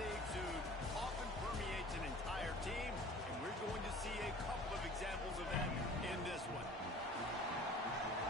they exude often permeates an entire team, and we're going to see a couple of examples of that in this one.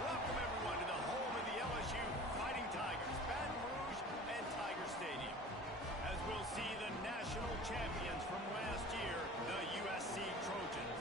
Welcome, everyone, to the home of the LSU Fighting Tigers, Baton Rouge and Tiger Stadium, as we'll see the national champions from last year, the USC Trojans,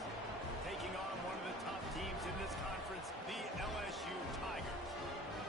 taking on one of the top teams in this conference, the LSU Tigers.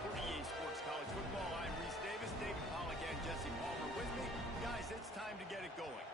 For EA Sports College Football, I'm Reese Davis, David Pollack, and Jesse Palmer with me. Guys, it's time to get it going.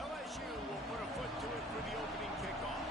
LSU will put a foot to it for the opening kickoff.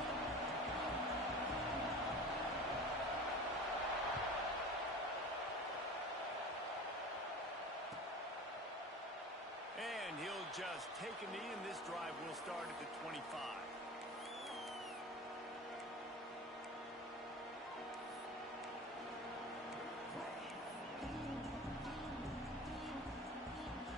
And he'll just take a knee, and this drive will start at the 25.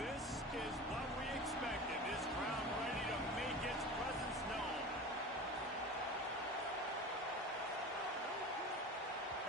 This is what we expected. This crowd ready to make its presence known.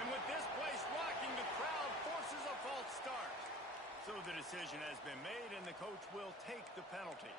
And with this place rocking, the crowd forces a false start. So the decision has been made, and the coach will take the penalty.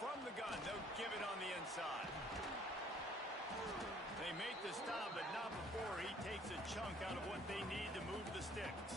From the gun, they'll give it on the inside. They make the stop, but not before he takes a chunk out of what they need to move the sticks.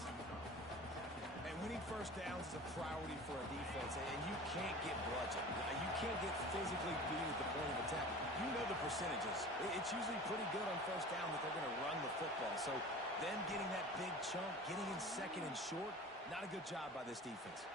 And winning first downs is a priority for a defense, and you can't get bludgeoned. You can't get physically beat at the point of attack. You know the percentages. It's usually pretty good on first down that they're going to run the football. So them getting that big chunk, getting in second and short, not a good job by this defense.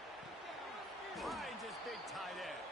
Finds his big tight end.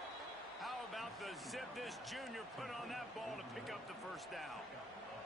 How about the zip this junior put on that ball to pick up the first down?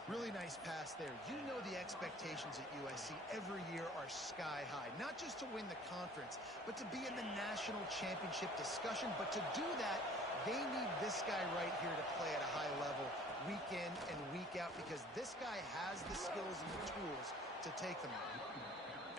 Really nice pass there. You know the expectations at USC every year are sky high. Not just to win the conference, but to be in the national championship discussion. But to do that, they need this guy right here to play at a high level week in and week out, because this guy has the skills and the tools to take them on.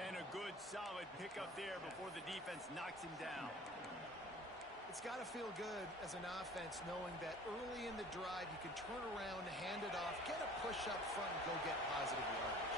And a good, solid pickup there before the defense knocks him down. It's got to feel good as an offense knowing that early in the drive you can turn around, hand it off, get a push up front, and go get positive yardage.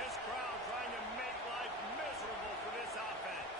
This crowd trying to make life miserable for this offense.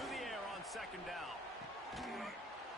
To the air on second down.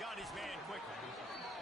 Got his man quickly.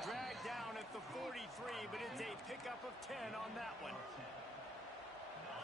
Dragged down at the 43, but it's a pickup of 10 on that one.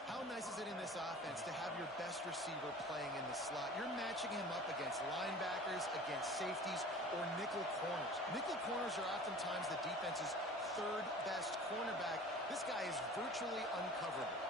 How nice is it in this offense to have your best receiver playing in the slot? You're matching him up against linebackers, against safeties, or nickel corners. Nickel corners are oftentimes the defense's third best cornerback. This guy is virtually uncoverable.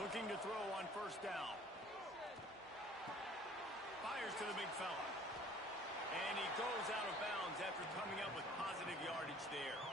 Looking to throw on first down. Fires to the big fella. And he goes out of bounds after coming up with positive yardage there.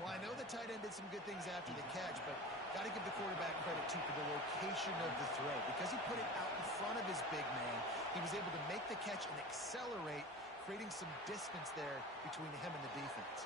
Well, I know the tight end did some good things after the catch, but got to give the quarterback credit, too, for the location of the throw. Because he put it out in front of his big man, he was able to make the catch and accelerate, creating some distance there between him and the defense.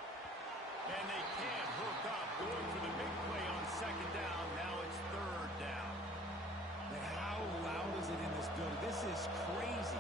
And they can't hook up, going for the big play on second down. Now it's third down. And how loud is it in this building? This is crazy.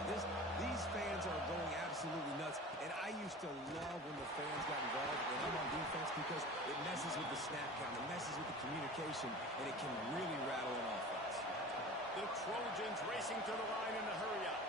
These fans are going absolutely nuts. And I used to love when the fans got involved when I'm on defense, because it messes with the snap count, it messes with the communication, and it can really rattle an offense. The Trojans racing to the line in the hurry-up.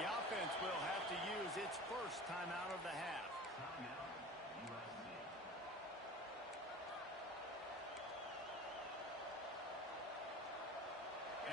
The offense will have to use its first timeout of the half.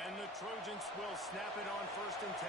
And the Trojans will snap it on 1st and 10.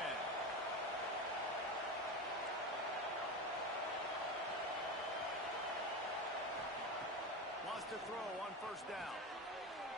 Wants to throw on first down.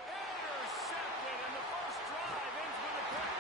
Intercepted, and the first drive ends with a pick.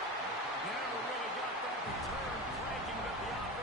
Never really got that return cranking, but the offense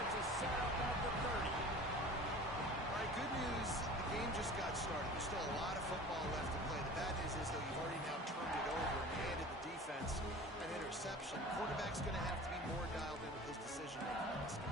interception. Quarterback's going to have to be more dialed in with his decision-making in this game.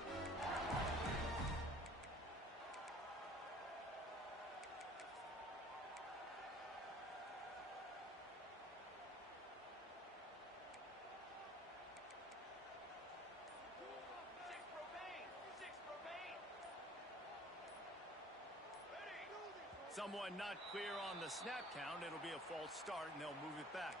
Someone not clear on the snap count. It'll be a false start, and they'll move it back.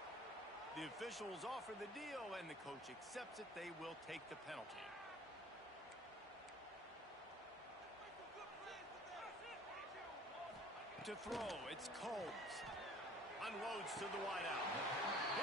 The officials offer the deal, and the coach accepts it. They will take the penalty. To throw, it's Combs. Unloads to the wideout.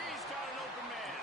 He's got an open man.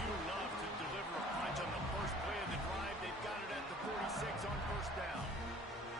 You love to deliver a punch on the first play of the drive. They've got it at the 46 on first down.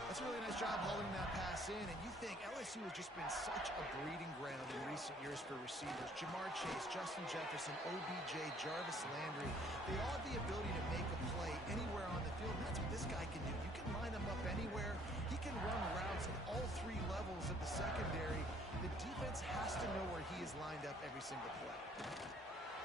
That's a really nice job hauling that pass in, and you think LSU has just been such a breeding ground in recent years for receivers. Jamar Chase, Justin Jefferson, OBJ, Jarvis Landry, they all have the ability to make a play anywhere on the field, and that's what this guy can do. You can line him up anywhere. He can run routes at all three levels of the secondary. The defense has to know where he is lined up every single play.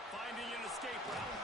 Finding an escape route.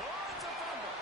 Oh, it's a fumble.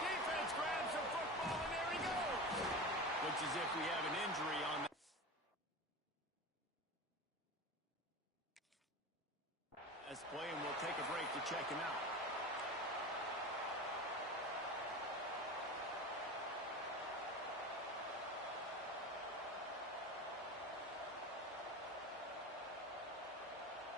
Defense grabs the football, and there he goes. Looks as if we have an injury on that. As play, and we'll take a break to check him out.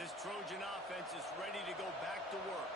This Trojan offense is ready to go back to work.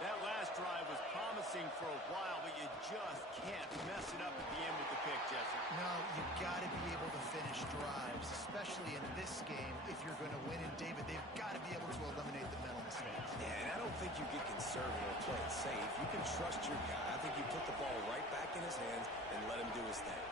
That last drive was promising for a while, but you just can't mess it up at the end with the pick, Jesse. No, you got to be able to finish drives, especially in this game if you're going to win. And, David, they've got to be able to eliminate the mental mistakes. Yeah, and I don't think you get conservative or play it safe. You can trust your guy. I think you put the ball right back in his hands and let him do his thing.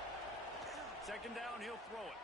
Second down, he'll throw it.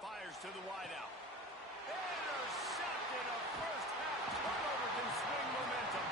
Fires to the wideout. Intercepted. A first half turnover can swing momentum.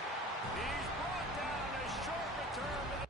He's brought down. A short return to the...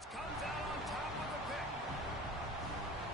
comes out on top of the pick.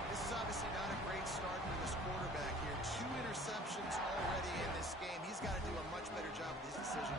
This is obviously not a great start for this quarterback here. 2 interceptions already in this game. He's got to do a much better job with his decision.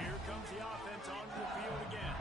Here comes the offense onto the field again.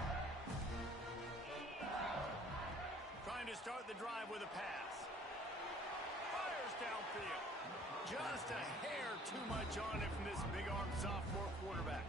Trying to start the drive with a pass. Fires downfield. Just a hair too much on it from this big-armed sophomore quarterback.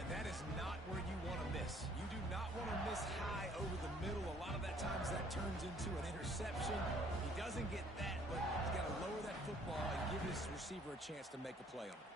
And that is not where you want to miss. You do not want to miss high over the middle. A lot of that times that turns into an interception. He doesn't get that, but he's got to lower that football and give his receiver a chance to make a play on it.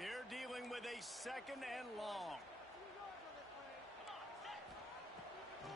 They're dealing with a second and long.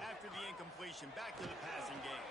After the incompletion, back to the passing game.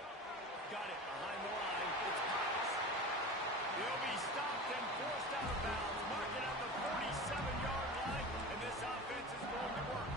Got it behind the line. It's Potts. He'll be stopped and forced out of bounds. Mark it at the 47-yard line, and this offense is going to work.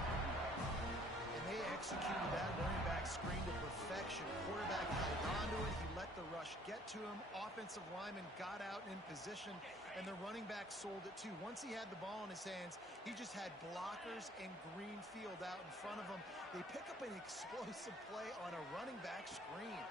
And they executed that running back screen to perfection. Quarterback held onto it. He let the rush get to him. Offensive lineman got out in position, and the running back sold it too. Once he had the ball in his hands, he just had blockers and green field out in front of him. They pick up an explosive play on a running back screen.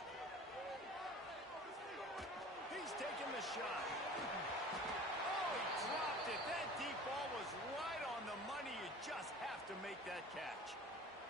He's taking the shot. Oh, he dropped it. That deep ball was right on the money. You just have to make that catch.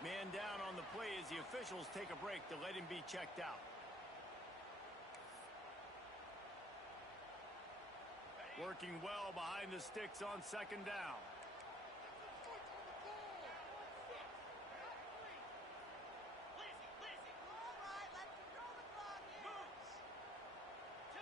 Man down on the play as the officials take a break to let him be checked out. Working well behind the sticks on second down.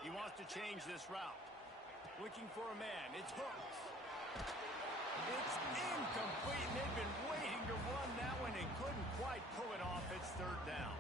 He wants to change this route. Looking for a man. It's Hooks. It's incomplete. They've been waiting to run that one and couldn't quite pull it off. It's third down.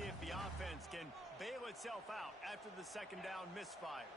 see if the offense can bail itself out after the second down misfire.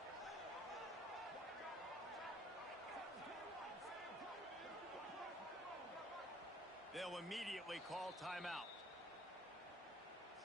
They'll immediately call timeout.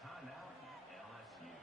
Timeout, LSU.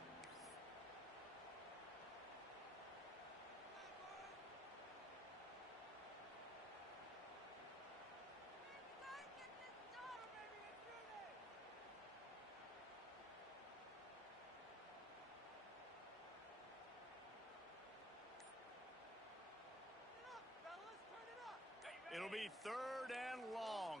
It'll be third and long.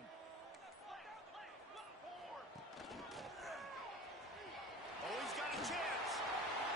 Oh, he's got a chance.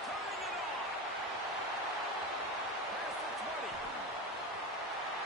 Turning it on. Past the 20.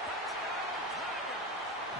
Touchdown, Tiger.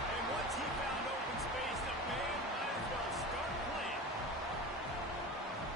And once he found open space, the man might as well start playing.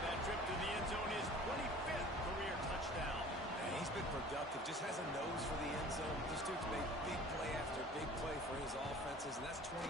That trip to the end zone is 25th career touchdown. And he's been productive, just has a nose for the end zone. This dude's made big play after big play for his offenses, and that's 25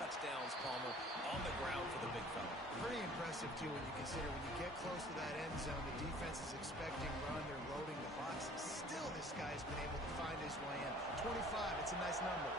touchdowns, Palmer, on the ground for the big fella. Pretty impressive, too, when you consider when you get close to that end zone, the defense is expecting run, they're loading the boxes. Still, this guy's been able to find his way in. 25, it's a nice number.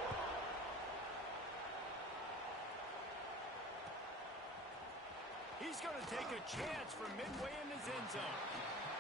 He's going to take a chance from midway in his end zone.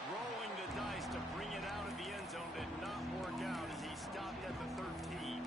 Rolling the dice to bring it out of the end zone did not work out as he stopped at the 13.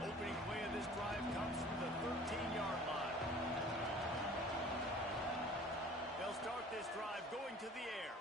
Opening play of this drive comes from the 13-yard line. They'll start this drive going to the air.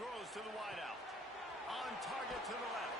Throws to the wideout. On target to the left.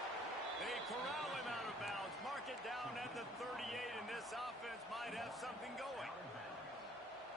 They corral him out of bounds. Mark it down at the 38, and this offense might have something going.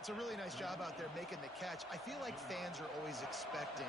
It's a really nice job out there making the catch. I feel like fans are always expecting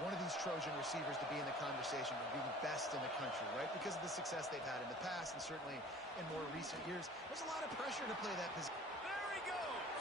one of these Trojan receivers to be in the conversation for being best in the country, right? Because of the success they've had in the past and certainly in more recent years. There's a lot of pressure to play that position. There he goes!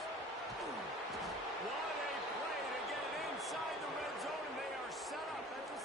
What a play to get it inside the red zone, and they are set up at the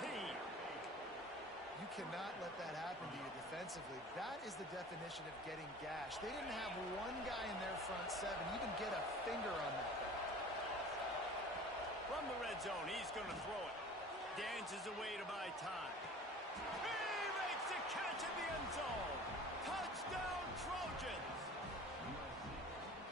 17. You cannot let that happen to you defensively. That is the definition of getting gashed. They didn't have one guy in their front seven even get a finger on that guy. From the red zone, he's going to throw it. Dances away to buy time. He makes the catch in the end zone. Touchdown, Trojans!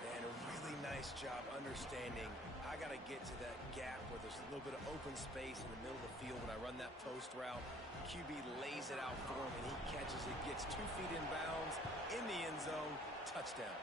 Man, a really nice job understanding I got to get to that gap where there's a little bit of open space in the middle of the field when I run that post route. QB lays it out for him, and he catches it, gets 2 feet in bounds, in the end zone, touchdown.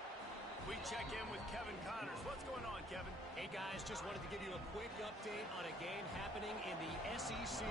We check in with Kevin Connors. What's going on, Kevin? Hey, guys, just wanted to give you a quick update on a game happening in the SEC.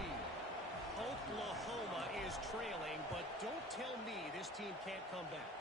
Oklahoma is trailing, but don't tell me this team can't come back.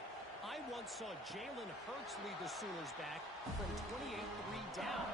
I once saw Jalen Hurts lead the Sooners back from 28-3 down.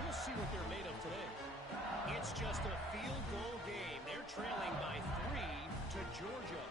We'll see what they're made of today. It's just a field goal game. They're trailing by 3 to Georgia.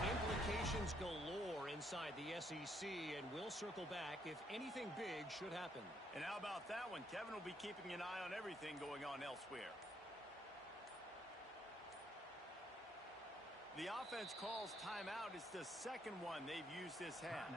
Implications galore inside the SEC, and we'll circle back if anything big should happen. And how about that one? Kevin will be keeping an eye on everything going on elsewhere. The offense calls timeout. It's the second one they've used this half.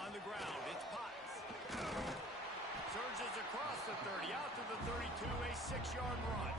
On the ground, it's Potts. Surges across the 30, out to the 32, a 6-yard run.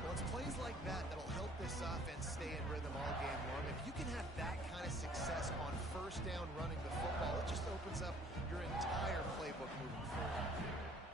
Well, it's plays like that that'll help this offense stay in rhythm all game long. If you can have that kind of success on first down running the football, it just opens up your entire playbook moving forward.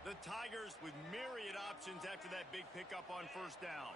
The Tigers with myriad options after that big pickup on first down.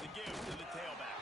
The give to the tailback.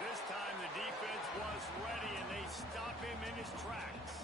This time the defense was ready, and they stop him in his tracks.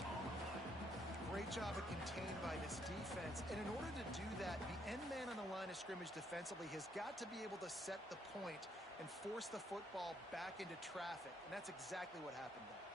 Great job of contained by this defense. And in order to do that, the end man on the line of scrimmage defensively has got to be able to set the point and force the football back into traffic. And that's exactly what happened there.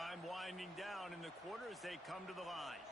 Time winding down in the quarter as they come to the line.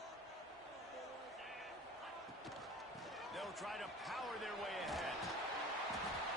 They'll try to power their way ahead.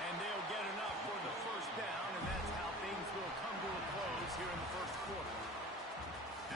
And they'll get enough for the first down, and that's how things will come to a close here in the first quarter.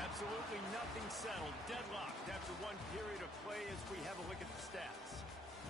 Absolutely nothing settled. Deadlocked after one period of play as we have a look at the stats.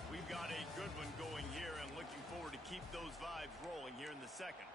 We've got a good one going here and looking forward to keep those vibes rolling here in the second.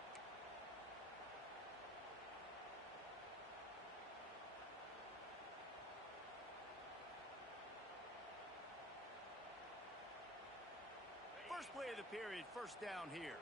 First play of the period, first down here.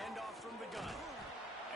Handoff from the gun.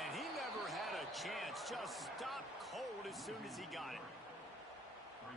And he never had a chance. Just stopped cold as soon as he got it.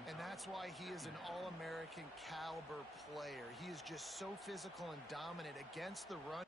And that's why he is an All-American caliber player. He is just so physical and dominant against the run.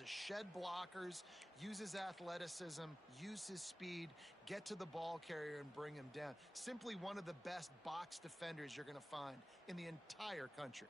To shed blockers, use his athleticism, use his speed, get to the ball carrier and bring him down. Simply one of the best box defenders you're going to find in the entire country.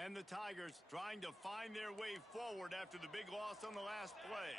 And the Tigers trying to find their way forward after the big loss on the last play.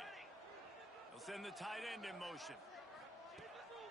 They'll send the tight end in motion.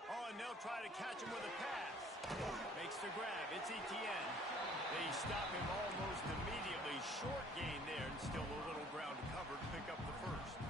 Oh, and they'll try to catch him with a pass. Makes the grab. It's Etienne. They stop him almost immediately. Short gain there, and still a little ground to cover to pick up the first.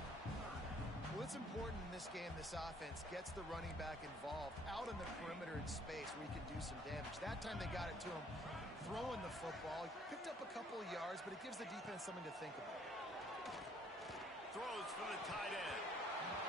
Well, it's important in this game, this offense gets the running back involved out in the perimeter in space where he can do some damage. That time they got it to him throwing the football. He picked up a couple of yards, but it gives the defense something to think about. Throws for the tight end.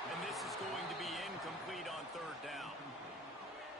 And this is going to be incomplete on third down.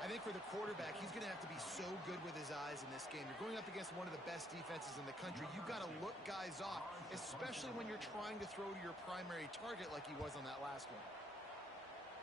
I think for the quarterback, he's going to have to be so good with his eyes in this game. You're going up against one of the best defenses in the country. You've got to look guys off, especially when you're trying to throw to your primary target like he was on that last one.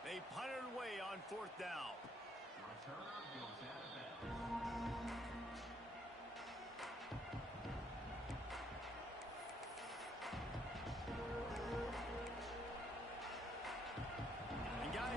They punted away on fourth down.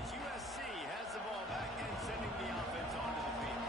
USC has the ball back and sending the offense onto the field.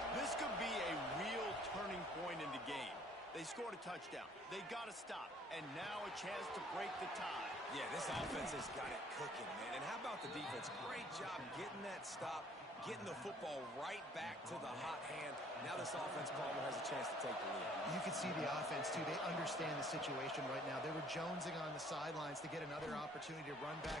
This could be a real turning point in the game. They scored a touchdown. They got to stop. And now a chance to break the tie. Yeah, this offense has got it cooking, man. And how about the defense? Great job getting that stop, getting the football right back to the hot hand. Now this offense probably has a chance to take the lead. You can see the offense, too. They understand the situation right now. They were jonesing on the sidelines to get another opportunity to run back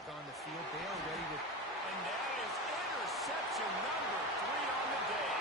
on the field. They are ready to... And that is interception number 3 on the day.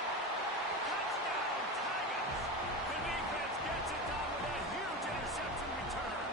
Touchdown, Tigers! The defense gets it done with a huge interception return.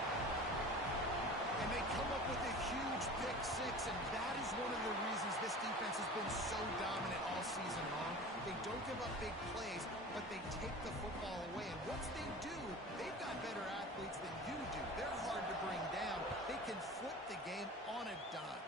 And they come up with a huge pick six, and that is one of the reasons this defense has been so dominant all season long. They don't give up big plays, but they take the football away. And once they do, they've got better athletes than you do. They're hard to bring down. They can flip the game on a dime.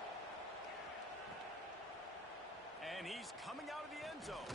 And he's coming out of the end zone.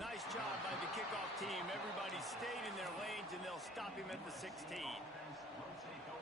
Nice job by the kickoff team. Everybody stayed in their lanes, and they'll stop him at the 16.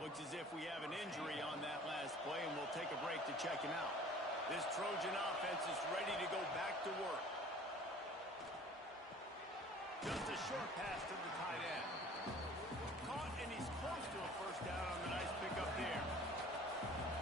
Looks as if we have an injury on that last play, and we'll take a break to check him out. This Trojan offense is ready to go back to work. Just a short pass to the tight end. Caught, and he's close to a first down on the nice pickup there.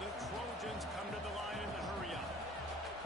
The Trojans come to the line in the hurry-up.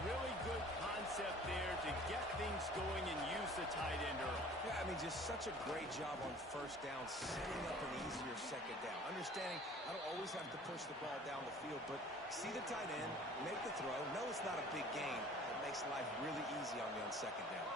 Really good concept there to get things going and use the tight end early. Yeah, I mean, just such a great job on first down, setting up an easier second down. Understanding I don't always have to push the ball down the field, but see the tight end, make the throw. No, it's not a big gain. It makes life really easy on me on second down.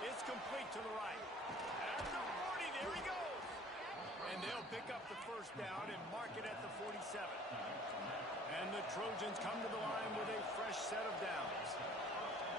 It's complete to the right. After 40, there he goes. And they'll pick up the first down and mark it at the 47. And the Trojans come to the line with a fresh set of downs.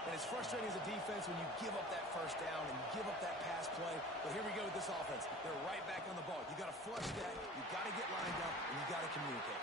And it's frustrating as a defense when you give up that first down and you give up that pass play. But here we go with this offense. They're right back on the ball. You got to flush that. You got to get lined up, and you got to communicate.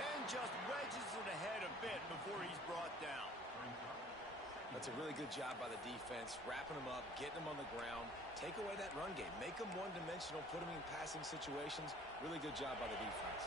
And just wedges it ahead a bit before he's brought down. That's a really good job by the defense, wrapping them up, getting them on the ground, take away that run game, make them one-dimensional, put them in passing situations. Really good job by the defense.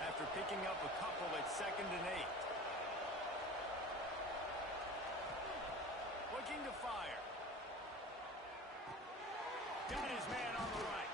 After picking up a couple at 2nd and 8. Looking to fire. Got his man on the right.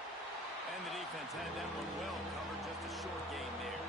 And the defense had that one well covered, just a short gain there.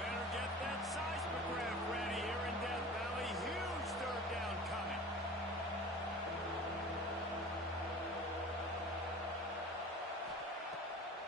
Better get that seismograph ready here in Death Valley. Huge third down coming.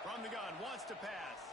From the gun, wants to pass.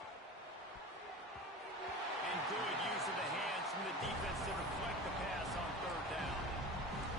And good use of the hands from the defense to deflect the pass on third down.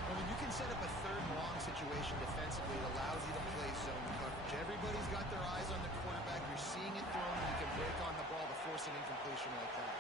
I mean, you can set up a third and long situation defensively. It allows you to play zone coverage. Everybody's got their eyes on the quarterback. You're seeing it thrown, and you can break on the ball to force an incompletion like that.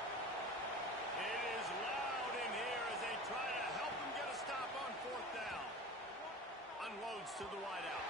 It is loud in here as they try to help him get a stop on fourth down. Unloads to the wideout.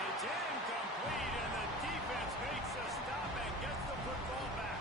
It's incomplete, and the defense makes a stop and gets the football back.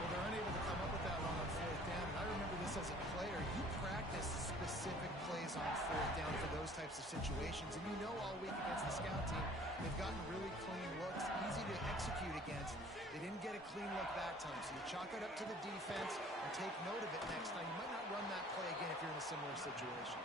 Well, they're unable to come up with that one on fourth down. And I remember this as a player. You practice specific plays on fourth down for those types of situations. And you know all week against the scout team, they've gotten really clean looks, easy to execute against. They didn't get a clean look that time. So you chalk it up to the defense and take note of it next time. You might not run that play again if you're in a similar situation.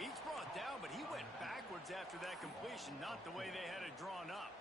He's brought down, but he went backwards after that completion, not the way they had it drawn up.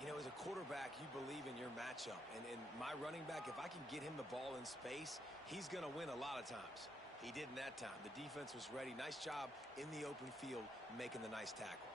You know, as a quarterback, you believe in your matchup. And my running back, if I can get him the ball in space, he's going to win a lot of times. He did in that time. The defense was ready. Nice job in the open field making the nice tackle.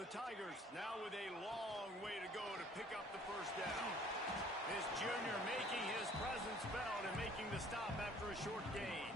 The Tigers now with a long way to go to pick up the first down. This junior making his presence felt and making the stop after a short gain.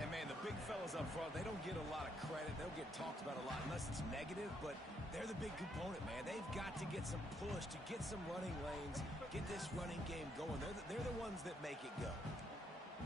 And, man, the big fellas up front, they don't get a lot of credit. They'll get talked about a lot unless it's negative, but they're the big component, man. They've got to get some push, to get some running lanes, get this running game going. They're the ones that make it go.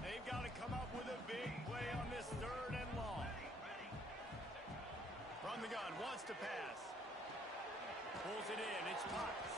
They've got to come up with a big play on this third and long. From the gun, wants to pass. Pulls it in, it's Potts.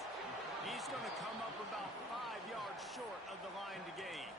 He's going to come up about 5 yards short of the line to gain.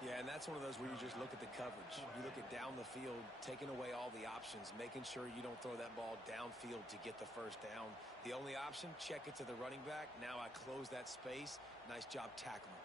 Yeah, and that's one of those where you just look at the coverage. You look at down the field, taking away all the options, making sure you don't throw that ball downfield to get the first down. The only option, check it to the running back. Now I close that space. Nice job tackling.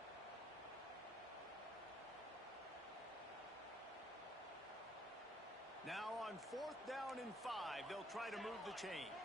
Now on fourth down and 5, they'll try to move the chains.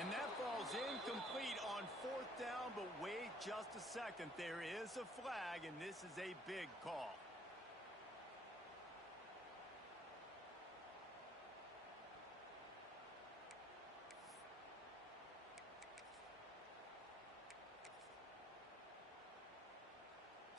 And that falls incomplete on fourth down, but wait just a second. There is a flag, and this is a big call.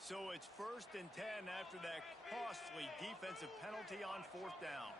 So it's 1st and 10 after that costly defensive penalty on fourth down.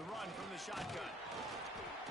The run from the shotgun.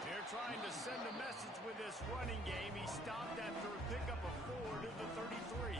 They're trying to send a message with this running game. He stopped after a pickup of 4 to the 33.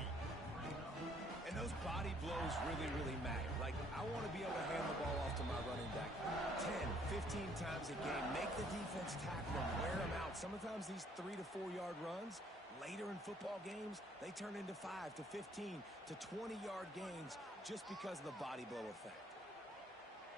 And those body blows really, really matter. Like, I want to be able to hand the ball off to my running back 10, 15 times a game. Make the defense tackle them, wear them out. Sometimes these 3 to 4 yard runs, later in football games, they turn into 5 to 15 to 20 yard gains just because of the body blow effect.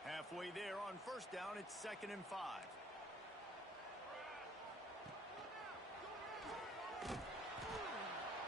Halfway there on first down, it's 2nd and 5.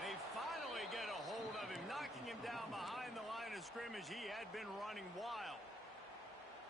They finally get a hold of him, knocking him down behind the line of scrimmage. He had been running wild.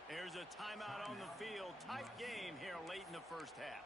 Here's a timeout on the field. Tight game here late in the first half.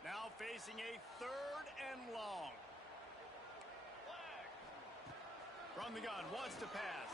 Now facing a 3rd and long. From the gun, wants to pass.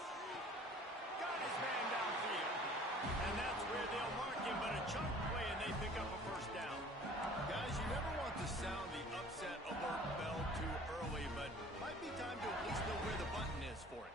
Got his man downfield. And that's where they'll mark him, but a chunk play, and they pick up a first down. Guys, you never want to sound the upset alert bell too early, but might be time to at least know where the button is for it.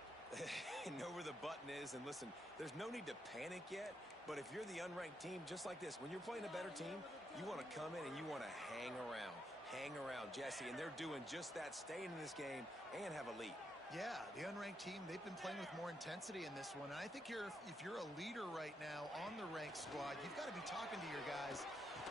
Know where the button is, and listen, there's no need to panic yet, but if you're the unranked team, just like this, when you're playing a better team, you want to come in and you want to hang around, Jesse, and they're doing just that, staying in this game and have a lead. Yeah, the unranked team, they've been playing with more intensity in this one. And I think if you're a leader right now on the ranked squad, you've got to be talking to your guys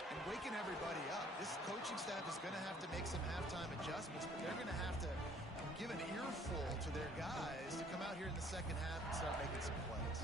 and waking everybody up. This coaching staff is going to have to make some halftime adjustments, but they're going to have to give an earful to their guys to come out here in the second half and start making some plays.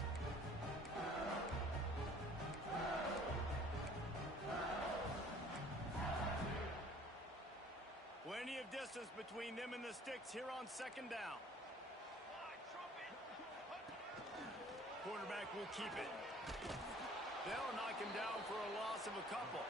Plenty of distance between them and the sticks here on 2nd down. Quarterback will keep it. They'll knock him down for a loss of a couple.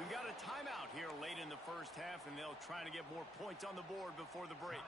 We've got a timeout here late in the first half, and they'll try to get more points on the board before the break.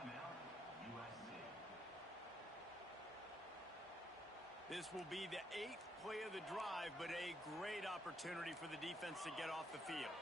This will be the 8th play of the drive, but a great opportunity for the defense to get off the field.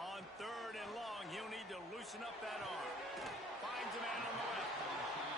On 3rd and long, he'll need to loosen up that arm. Finds a man on the left.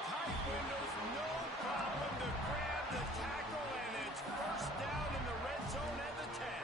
Tight windows, no problem to grab the tackle, and it's first down in the red zone at the 10.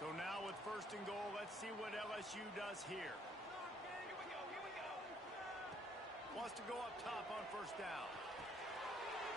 So now with 1st and goal, let's see what LSU does here. Wants to go up top on 1st down.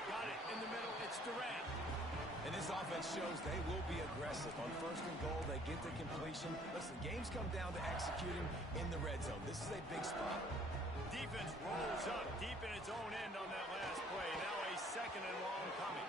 Got it in the middle. It's Durant. And this offense shows they will be aggressive. On 1st and goal, they get the completion. Listen, games come down to executing in the red zone. This is a big spot. Defense rolls up deep in its own end on that last play. Now a 2nd and long coming.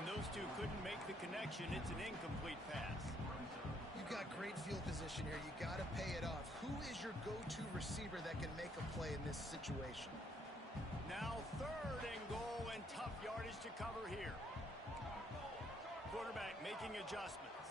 And those two couldn't make the connection. It's an incomplete pass. You've got great field position here. You got to pay it off. Who is your go-to receiver that can make a play in this situation? Now 3rd and goal and tough yardage to cover here. Quarterback making adjustments.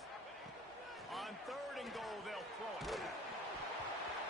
On 3rd and goal, they'll throw it.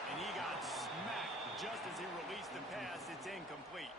And he got smacked just as he released the pass. It's incomplete.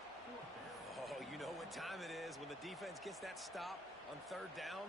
Oh, you know what time it is when the defense gets that stop on 3rd down.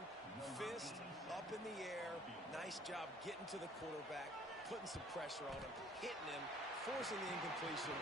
Fist up in the air. Nice job getting to the quarterback, putting some pressure on him, hitting him, forcing the incompletion.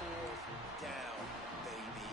4th down, baby.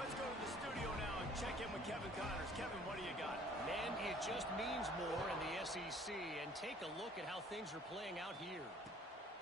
Let's go to the studio now and check in with Kevin Connors. Kevin, what do you got? Man, it just means more in the SEC. And take a look at how things are playing out here.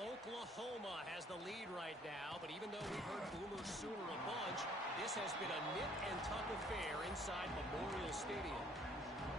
Oklahoma has the lead right now, but even though we've heard Boomer Sooner a bunch, this has been a nip and tuck affair inside Memorial Stadium.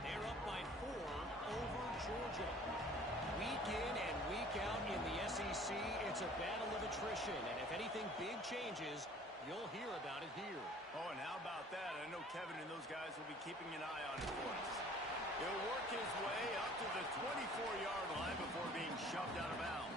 They're up by 4 over Georgia. Week in and week out in the SEC, it's a battle of attrition, and if anything big changes, you'll hear about it here. Oh, and how about that? I know Kevin and those guys will be keeping an eye on it for us. He'll work his way up to the 24-yard line before being shoved out of bounds.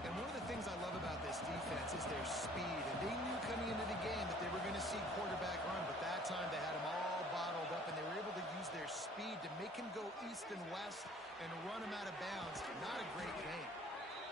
And one of the things I love about this defense is their speed. And they knew coming into the game that they were going to see quarterback run, but that time they had him all bottled up, and they were able to use their speed to make him go east and west and run him out of bounds. Not a great game.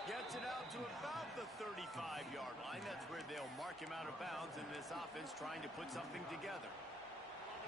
Gets it out to about the 35-yard line. That's where they'll mark him out of bounds, and this offense trying to put something together.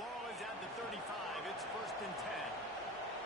Ball is at the 35. It's 1st and 10.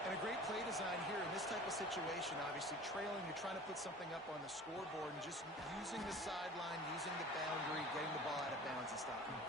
And a great play design here in this type of situation. Obviously, trailing, you're trying to put something up on the scoreboard and just using the sideline, using the boundary, getting the ball out of bounds and stopping.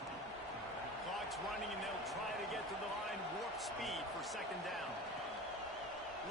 Clock's running, and they'll try to get to the line. Warp speed for 2nd down.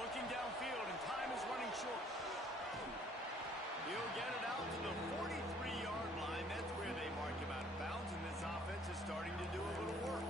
Looking downfield, and time is running short. He'll get it out to the 43-yard line. That's where they mark him out of bounds, and this offense is starting to do a little work.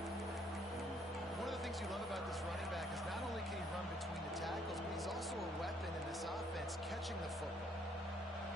One of the things you love about this running back is not only can he run between the tackles, but he's also a weapon in this offense catching the football.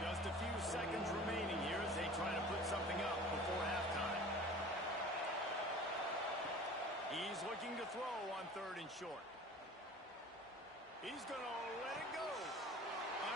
Just a few seconds remaining here third and short. He's going to let it go.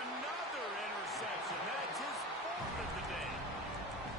Another interception. That's his fourth of the day.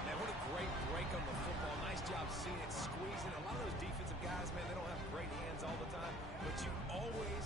Man, what a great break on the football. Nice job seeing it squeezing. A lot of those defensive guys, man, they don't have great hands all the time, but you always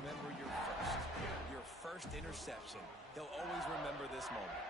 remember your first interception. They'll always remember this moment.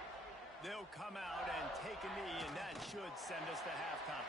They'll come out and take a knee, and that should send us to halftime.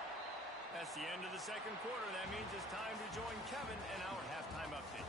That's the end of the second quarter. That means it's time to join Kevin and our halftime update.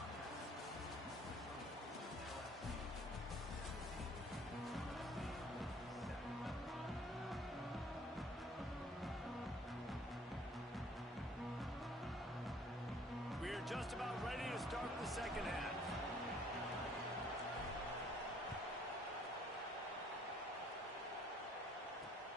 We're just about ready to start the second half.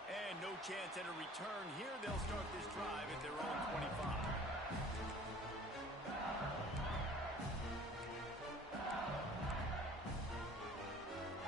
And no chance at a return here. They'll start this drive at their own 25.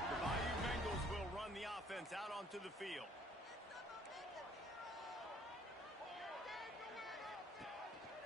The Bayou Bengals will run the offense out onto the field.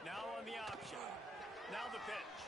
Now on the option. Now the pitch.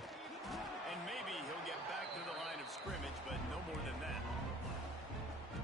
And maybe he'll get back to the line of scrimmage, but no more than that.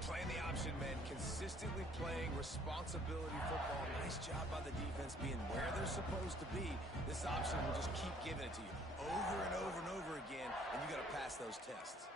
Playing the option, man. Consistently playing responsibility football. Nice job by the defense being where they're supposed to be. This option will just keep giving it to you over and over and over again, and you got to pass those tests.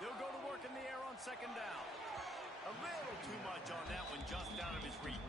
They'll go to work in the air on second down. A little too much on that one, just out of his reach.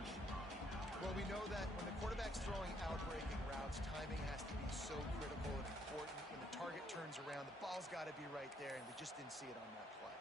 Well, we know that when the quarterback's throwing out-breaking routes, timing has to be so critical and important. When the target turns around, the ball's got to be right there, and we just didn't see it on that play.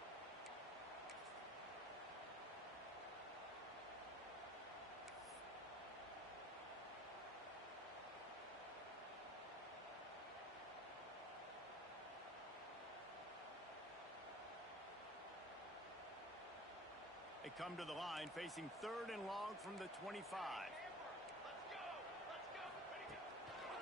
They come to the line facing third and long from the 25.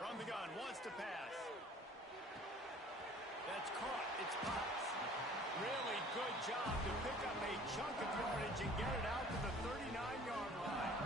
From the gun, wants to pass. That's caught. It's Potts. Really good job to pick up a chunk of yardage and get it out to the 39-yard line.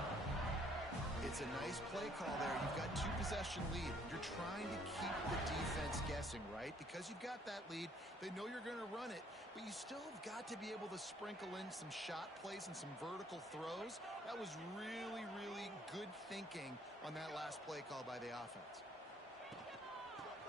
It's a nice play call there. You've got two-possession lead. You're trying to keep the defense guessing, right? Because you've got that lead, they know you're going to run it, but you still have got to be able to sprinkle in some shot plays and some vertical throws. That was really, really good thinking on that last play call by the offense.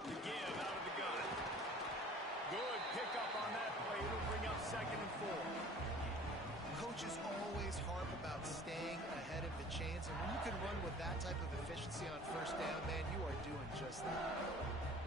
The give out of the gun. Good pickup on that play. It'll bring up second and 4. Coaches always harp about staying ahead of the chains, and when you can run with that type of efficiency on first down, man, you are doing just that.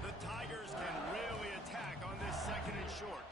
The Tigers can really attack on this second and short.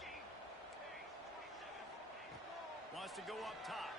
Wants to go up top.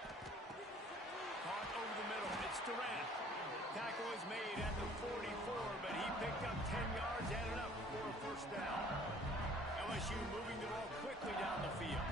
Caught over the middle. It's Durant. Tackle is made at the 44, but he picked up 10 yards and enough for a first down. LSU moving the ball quickly down the field.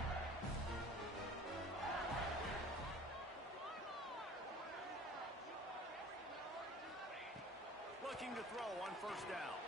Looking to throw on first down.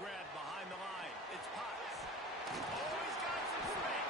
Grab behind the line. It's Potts. Oh, he's got some space.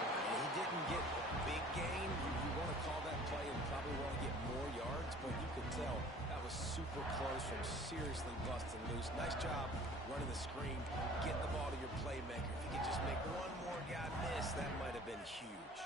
He didn't get a big gain. You want to call that play and probably want to get more yards, but you could tell that was super close from seriously busting loose. Nice job running the screen, getting the ball to your playmaker. If you could just make one more guy miss, that might have been huge.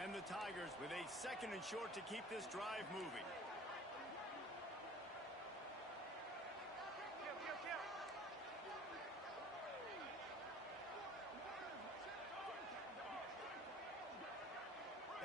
And the Tigers with a second and short to keep this drive moving.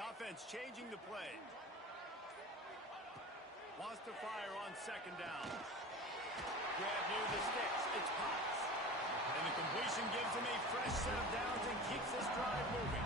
Offense changing the play. Wants to fire on second down. Grab near the sticks. It's Potts. And the completion gives him a fresh set of downs and keeps this drive moving.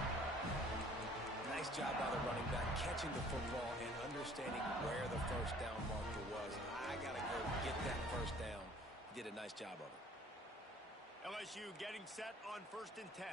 Nice job by the running back, catching the football and understanding where the first down marker was. I got to go get that first down. He did a nice job of it. LSU getting set on first and 10.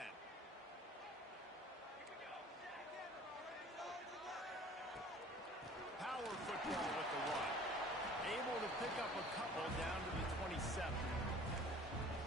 Power football with the run. Able to pick up a couple down to the 27.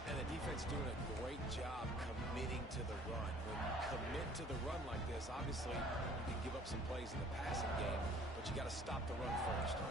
And the defense doing a great job committing to the run. When you commit to the run like this, obviously you can give up some plays in the passing game, but you got to stop the run first.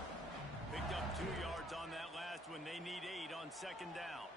Picked up 2 yards on that last when they need 8 on second down.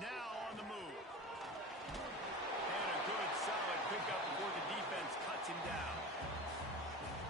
Now on the move. And a good, solid pickup before the defense cuts him down.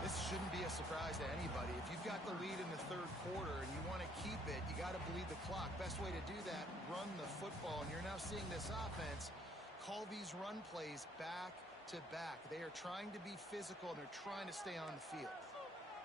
This shouldn't be a surprise to anybody. If you've got the lead in the third quarter and you want to keep it, you got to bleed the clock. Best way to do that, run the football. And you're now seeing this offense call these run plays back to back. They are trying to be physical, and they're trying to stay on the field.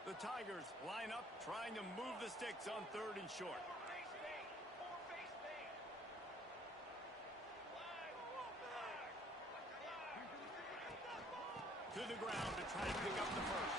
The Tigers line up, trying to move the sticks on 3rd and short. To the ground to try to pick up the first.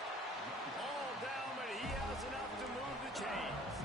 All down, but he has enough to move the chains.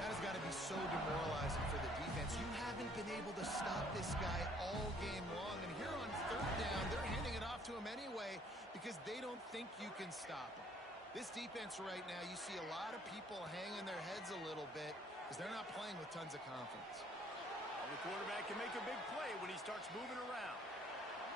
That has got to be so demoralizing for the defense. You haven't been able to stop this guy all game long. And here on 3rd down, they're handing it off to him anyway because they don't think you can stop him. This defense right now, you see a lot of people hanging their heads a little bit because they're not playing with tons of confidence. Well, the quarterback can make a big play when he starts moving around.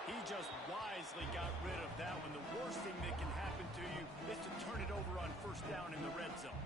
He just wisely got rid of that one. The worst thing that can happen to you is to turn it over on 1st down in the red zone.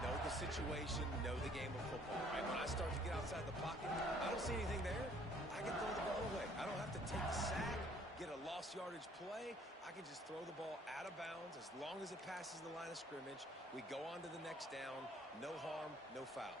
Know the situation, know the game of football, right? When I start to get outside the pocket, I don't see anything there. I can throw the ball away. I don't have to take a sack, get a lost yardage play. I can just throw the ball out of bounds as long as it passes the line of scrimmage. We go on to the next down. No harm, no foul.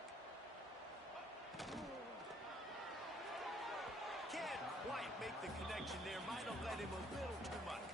Can't quite make the connection there. Might have let him a little too much.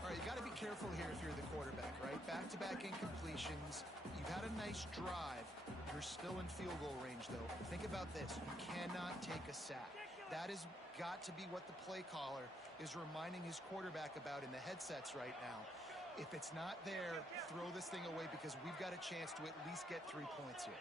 All right, you got to be careful here if you're the quarterback, right? Back-to-back incompletions. You've had a nice drive. You're still in field goal range, though. Think about this. You cannot take a sack. That has got to be what the play caller is reminding his quarterback about in the headsets right now. If it's not there, throw this thing away because we've got a chance to at least get 3 points here.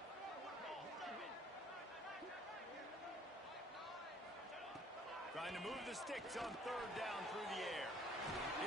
Trying to move the sticks on 3rd down through the air.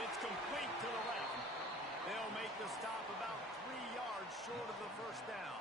It's complete to the left. They'll make the stop about 3 yards short of the 1st down.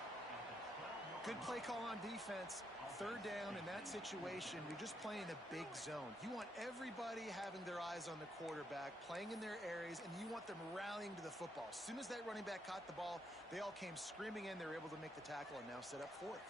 Good play call on defense. 3rd down in that situation, you're just playing a big zone. You want everybody having their eyes on the quarterback, playing in their areas, and you want them rallying to the football. As soon as that running back caught the ball, they all came screaming in. They were able to make the tackle and now set up 4th.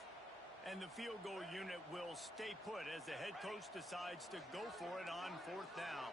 And the field goal unit will stay put as the head coach decides to go for it on 4th down.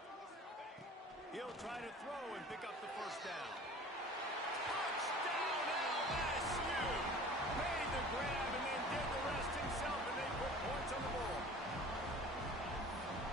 He'll try to throw and pick up the 1st down. Touchdown LSU! Made the grab and then did the rest himself, and they put points on the board.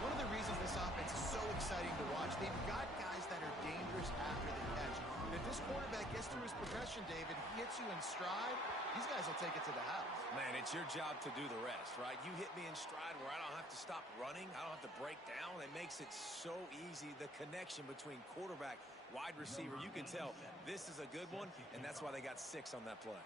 One of the reasons this offense is so exciting to watch, they've got guys that are dangerous after the catch. And if this quarterback gets through his progression, David, he hits you in stride, these guys will take it to the house. Man, it's your job to do the rest, right? You hit me in stride where I don't have to stop running. I don't have to break down. It makes it so easy. The connection between quarterback, wide receiver, you can tell this is a good one, and that's why they got 6 on that play.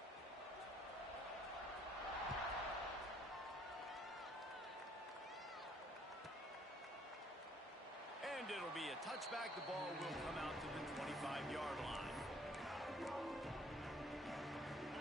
And it'll be a touchback. The ball will come out to the 25-yard line.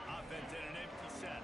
Offense in an empty set.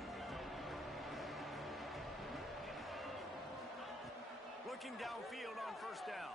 Looking downfield on 1st down.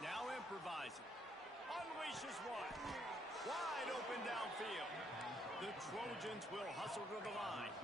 Now improvising. Unleashes one. Wide open downfield. The Trojans will hustle to the line.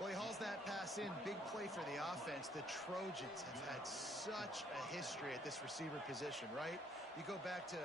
Well, he hauls that pass in. Big play for the offense. The Trojans have had such a history at this receiver position, right? You go back to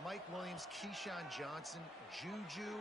Mike Williams, Keyshawn Johnson, Juju,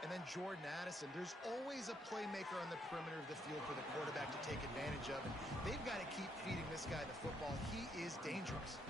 and then Jordan Addison. There's always a playmaker on the perimeter of the field for the quarterback to take advantage of, and they've got to keep feeding this guy the football. He is dangerous.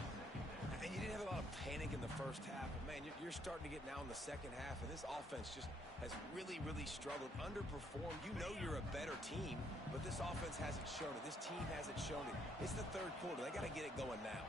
And you didn't have a lot of panic in the first half, but man, you're starting to get now in the second half, and this offense just has really, really struggled, underperformed. You know you're a better team, but this offense hasn't shown it. This team hasn't shown it. It's the 3rd quarter. They got to get it going now.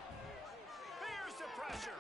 Here's the pressure.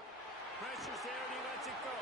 Pressure's there, and he lets it go.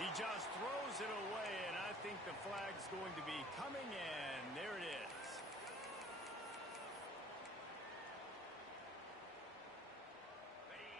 He just throws it away, and I think the flag's going to be coming in. There it is.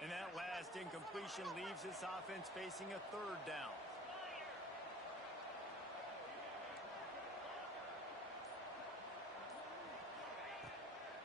And that last incompletion leaves this offense facing a 3rd down.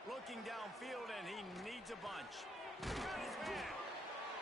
Looking downfield, and he needs a bunch. Got his man.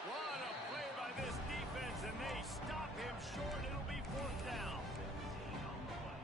What a play by this defense, and they stop him short. It'll be fourth down.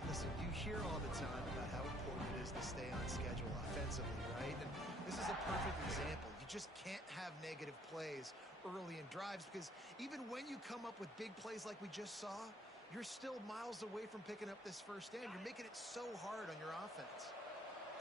Listen, you hear all the time about how important it is to stay on schedule offensively, right? And this is a perfect example. You just can't have negative plays early in drives because even when you come up with big plays like we just saw, you're still miles away from picking up this first down. You're making it so hard on your offense.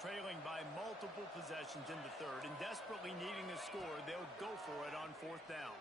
Trailing by multiple possessions in the third and desperately needing a score, they'll go for it on fourth down.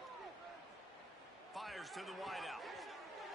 Fires to the wideout.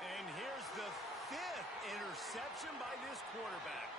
And here's the fifth interception by this quarterback.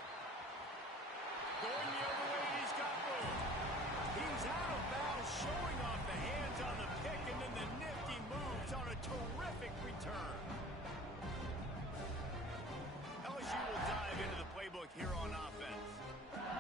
Going the other way, he's got room. He's out of bounds, showing off the hands on the pick, and then the nifty moves on a terrific return. LSU will dive into the playbook here on offense.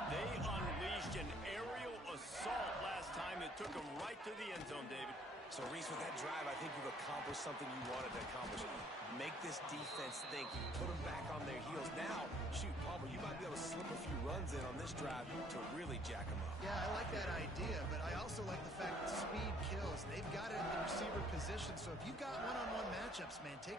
They unleashed an aerial assault last time that took them right to the end zone, David. So, Reese, with that drive, I think you've accomplished something you wanted to accomplish. Make this defense think. You put them back on their heels. Now, shoot, Palmer, you might be able to slip a few runs in on this drive to really jack them up. Yeah, I like that idea, but I also like the fact that speed kills. They've got it in the receiver position, so if you've got one-on-one matchups, man, take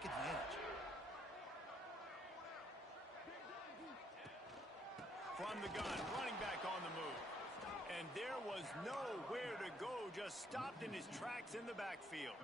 advantage. From the gun, running back on the move. And there was nowhere to go, just stopped in his tracks in the backfield.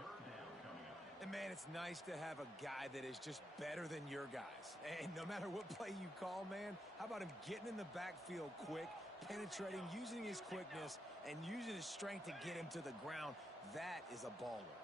And, man, it's nice to have a guy that is just better than your guys. And no matter what play you call, man, how about him getting in the backfield quick, penetrating, using his quickness, and using his strength to get him to the ground? That is a baller.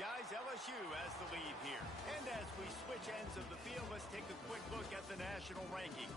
Guys, LSU has the lead here. And as we switch ends of the field, let's take a quick look at the national rankings.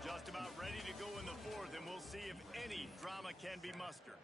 Just about ready to go in the fourth, and we'll see if any drama can be mustered.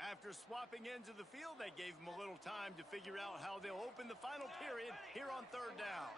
After swapping ends of the field, that gave them a little time to figure out how they'll open the final period here on third down.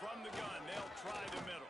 From the gun, they'll try the middle.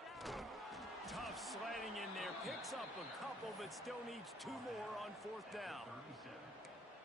Tough sledding in there. Picks up a couple, but still needs two more on fourth down.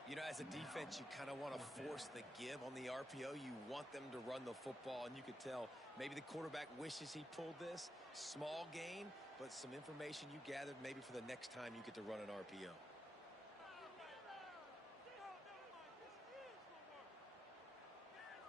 You know, as a defense, you kind of want to force the give on the RPO. You want them to run the football, and you could tell maybe the quarterback wishes he pulled this. Small gain, but some information you gathered maybe for the next time you get to run an RPO.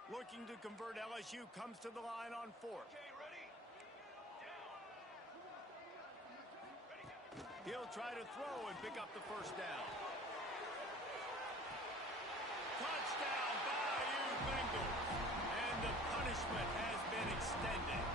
Looking to convert, LSU comes to the line on fourth. He'll try to throw and pick up the first down. Touchdown, Bayou Bengals. And the punishment has been extended.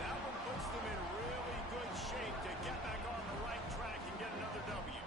That one puts them in really good shape to get back on the right track and get another W.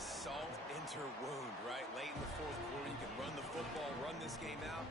Salt enter wound, right? Late in the fourth quarter, you can run the football, run this game out.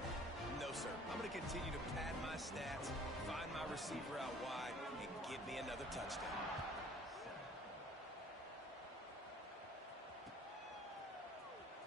No, sir. I'm going to continue to pad my stats, find my receiver out wide, and give me another touchdown.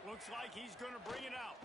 Looks like he's going to bring it out.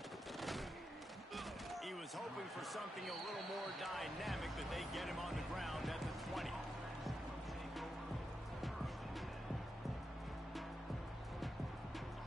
He was hoping for something a little more dynamic, but they get him on the ground at the 20.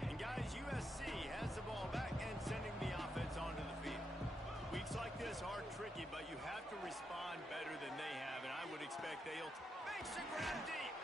And guys, USC has the ball back and sending the offense onto the field. Weeks like this are tricky, but you have to respond better than they have, and I would expect they'll make the grab deep.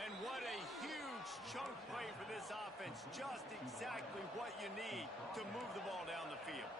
And what a huge chunk play for this offense. Just exactly what you need to move the ball down the field.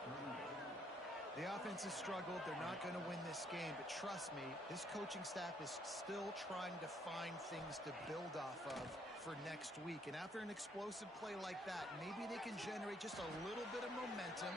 The offense has struggled. They're not going to win this game, but trust me, this coaching staff is still trying to find things to build off of for next week. And after an explosive play like that, maybe they can generate just a little bit of momentum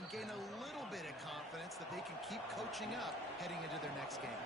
and gain a little bit of confidence that they can keep coaching up heading into their next game.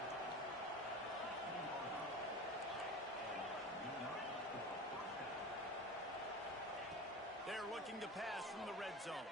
They're looking to pass from the red zone.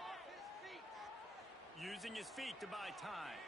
Using his feet to buy time.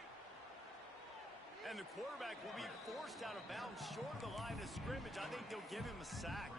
And the quarterback will be forced out of bounds short of the line of scrimmage. I think they'll give him a sack.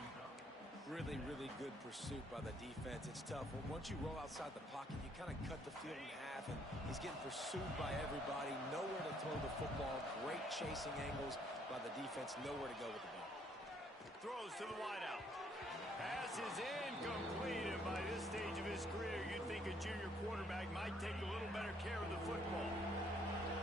Really, really good pursuit by the defense. It's tough. Once you roll outside the pocket, you kind of cut the field in half, and he's getting pursued by everybody. Nowhere to throw the football. Great chasing angles by the defense. Nowhere to go with the ball. throws to the wideout. Pass is incomplete, and by this stage of his career, you'd think a junior quarterback might take a little better care of the football.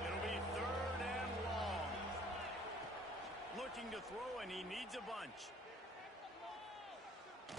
It'll be 3rd and long. Looking to throw, and he needs a bunch.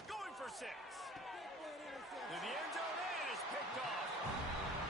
Going for 6. To the end zone, and it's picked off.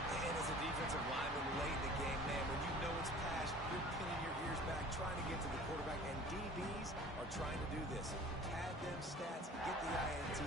And as a defensive lineman late in the game, man, when you know it's passed, you're pinning your ears back, trying to get to the quarterback, and DBs are trying to do this. Pad them stats, get the INT.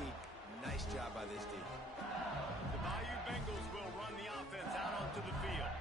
Nice job by this D. The Bayou Bengals will run the offense out onto the field.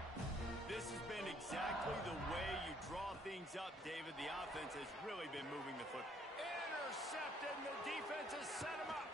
This has been exactly the way you draw things up, David. The offense has really been moving the football. Intercepted, and the defense has set him up.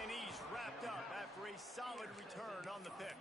And he's wrapped up after a solid return on the pick.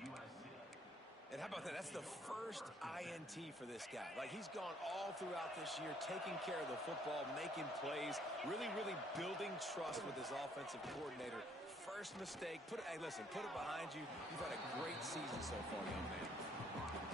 And how about that? That's the first INT for this guy. Like, he's gone all throughout this year, taking care of the football, making plays, really building trust with his offensive coordinator. First mistake, hey, listen, put it behind you. You've had a great season so far, young man.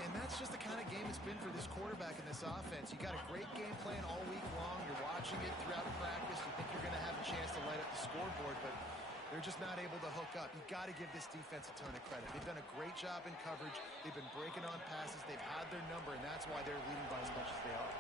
And that's just the kind of game it's been for this quarterback in this offense. You got a great game plan all week long. You're watching it throughout practice. You think you're going to have a chance to light up the scoreboard, but they're just not able to hook up. You got to give this defense a ton of credit. They've done a great job in coverage. They've been breaking on passes. They've had their number, and that's why they're leading by as much as they are.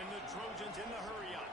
And the Trojans in the hurry up.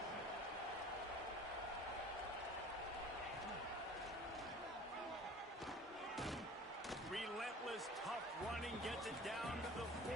Relentless, tough running gets it down to the 4.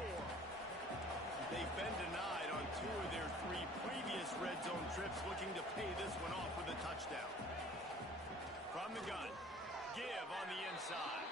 They've been denied on 2 of their 3 previous red zone trips, looking to pay this one off with a touchdown. From the gun, give on the inside.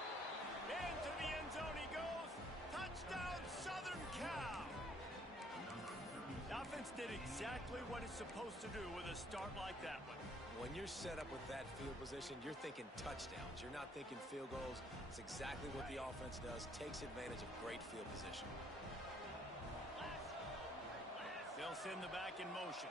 Into the end zone he goes. Touchdown, Southern Cal. The offense did exactly what it's supposed to do with a start like that one. When you're set up with that field position, you're thinking touchdowns. You're not thinking field goals. It's exactly what the offense does. Takes advantage of great field position. They'll send the back in motion.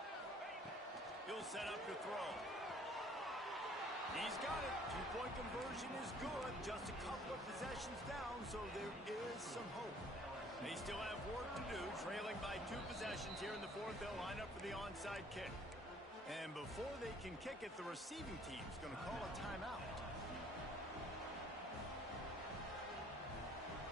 He'll set up to throw. He's got it. 2-point conversion is good. Just a couple of possessions down, so there is some hope. They still have work to do. Trailing by 2 possessions here in the 4th. They'll line up for the onside kick. And before they can kick it, the receiving team's going to call a timeout.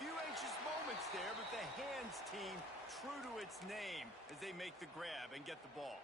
Few anxious moments there, but the hands team true to its name as they make the grab and get the ball.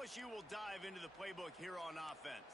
LSU will dive into the playbook here on offense.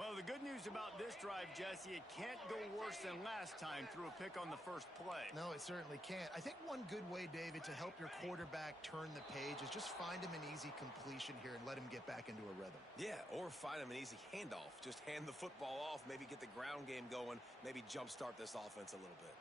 Well, the good news about this drive, Jesse, it can't go worse than last time through a pick on the first play. No, it certainly can't. I think one good way, David, to help your quarterback turn the page is just find him an easy completion here and let him get back into a rhythm. Yeah, or find him an easy handoff. Just hand the football off, maybe get the ground game going, maybe jumpstart this offense a little bit.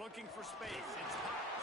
Looking for space. It's Hutz.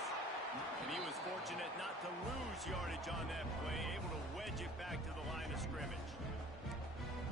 And he was fortunate not to lose yardage on that play, able to wedge it back to the line of scrimmage.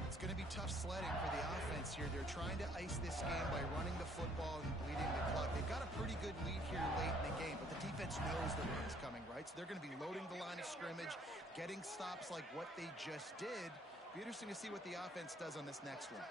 It's going to be tough sledding for the offense here. They're trying to ice this game by running the football and bleeding the clock. They've got a pretty good lead here late in the game, but the defense knows the run is coming, right? So they're going to be loading the line of scrimmage, getting stops like what they just did. Be interesting to see what the offense does on this next one.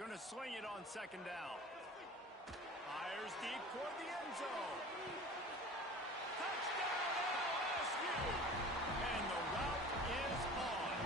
Going to swing it on 2nd down. Fires deep toward the end zone. Touchdown LSU! And the route is on.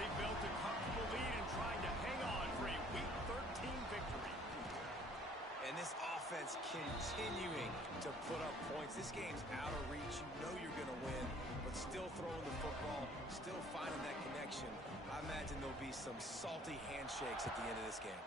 They built a comfortable lead and trying to hang on for a Week 13 victory. And this offense continuing to put up points. This game's out of reach. You know you're going to win, but still throwing the football, still finding that connection. I imagine there'll be some salty handshakes at the end of this game.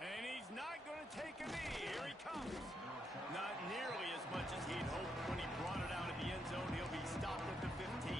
And he's not going to take a knee. Here he comes. Not nearly as much as he'd hoped when he brought it out of the end zone. He'll be stopped at the 15.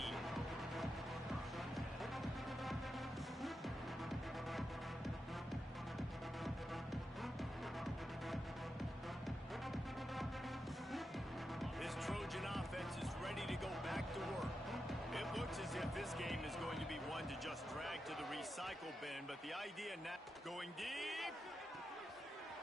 just dragged to the recycle bin, but the idea now going deep.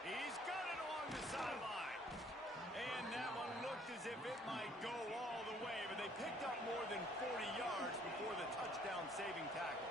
He's got it along the sideline. And that one looked as if it might go all the way, but they picked up more than 40 yards before the touchdown-saving tackle.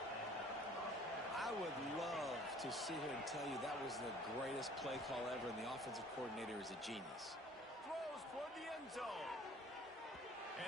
I would love to sit here and tell you that was the greatest play call ever, and the offensive coordinator is a genius. Throws toward the end zone.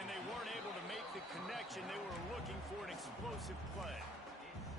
And they weren't able to make the connection. They were looking for an explosive play.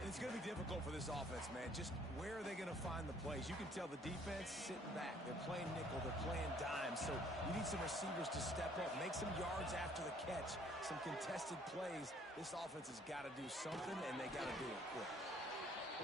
And it's going to be difficult for this offense, man. Just where are they going to find the plays? You can tell the defense sitting back. They're playing nickel. They're playing dime. So you need some receivers to step up, make some yards after the catch, some contested plays. This offense has got to do something, and they got to do it quick.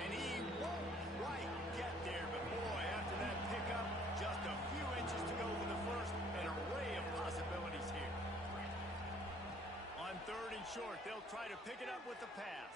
And he won't quite get there, but boy, after that pickup, just a few inches to go for the first, an array of possibilities here. On 3rd and short, they'll try to pick it up with the pass.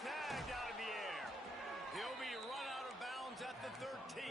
Tagged out of the air. He'll be run out of bounds at the 13.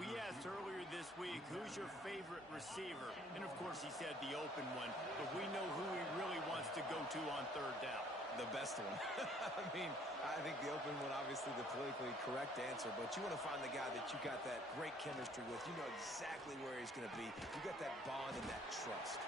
We asked earlier this week, who's your favorite receiver? And of course he said the open one, but we know who he really wants to go to on 3rd down. The best one. I mean, I think the open one, obviously the politically correct answer, but you want to find the guy that you got that great chemistry with. You know exactly where he's going to be. You got that bond and that trust.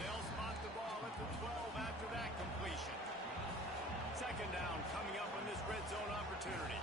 They'll spot the ball at the 12 after that completion. 2nd down coming up on this red zone opportunity.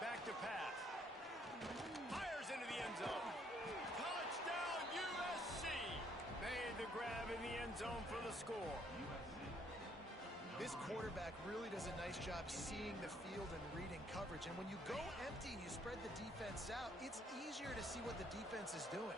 Back to pass. Fires into the end zone. Touchdown USC. Made the grab in the end zone for the score. This quarterback really does a nice job seeing the field and reading coverage. And when you go empty and you spread the defense out, it's easier to see what the defense is doing.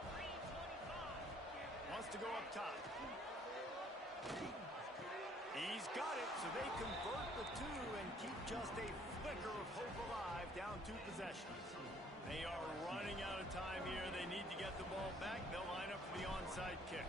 Wants to go up top. He's got it, so they convert the 2 and keep just a flicker of hope alive, down 2 possessions. They are running out of time here. They need to get the ball back. They'll line up for the onside kick.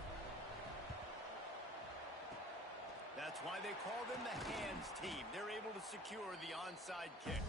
That's why they call them the hands team. They're able to secure the onside kick.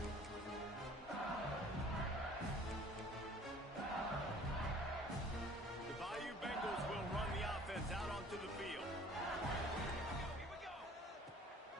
The Bayou Bengals will run the offense out onto the field.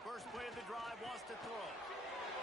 First play of the drive, wants to throw.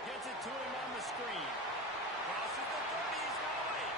Gets it to him on the screen. Crosses the 30, he's got away.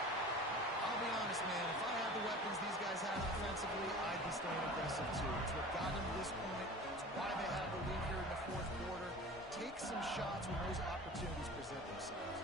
I'll be honest, man. If I had the weapons these guys had offensively, I'd be staying aggressive too. It's what got them to this point. It's why they have the lead here in the 4th quarter. Take some shots when those opportunities present themselves.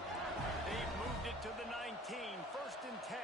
They've moved it to the 19, 1st and 10.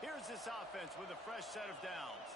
Here's this offense with a fresh set of downs.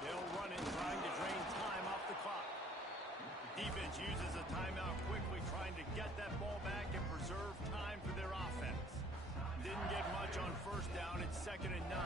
They'll run it, trying to drain time off the clock. Defense uses a timeout quickly, trying to get that ball back and preserve time for their offense. Didn't get much on 1st down. It's 2nd and 9.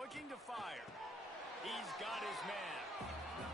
Looking to fire. He's got his man.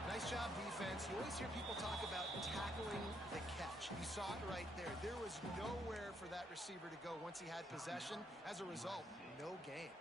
Nice job, defense. You always hear people talk about tackling the catch. You saw it right there. There was nowhere for that receiver to go once he had possession. As a result, no gain.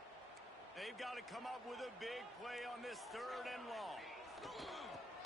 They've got to come up with a big play on this 3rd and long.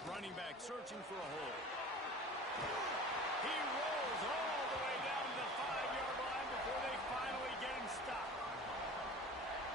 Running back searching for a hole. He rolls all the way down to the 5-yard line before they finally get him stopped.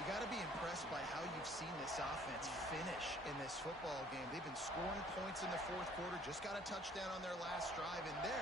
You got to be impressed by how you've seen this offense finish in this football game. They've been scoring points in the 4th quarter, just got a touchdown on their last drive, and there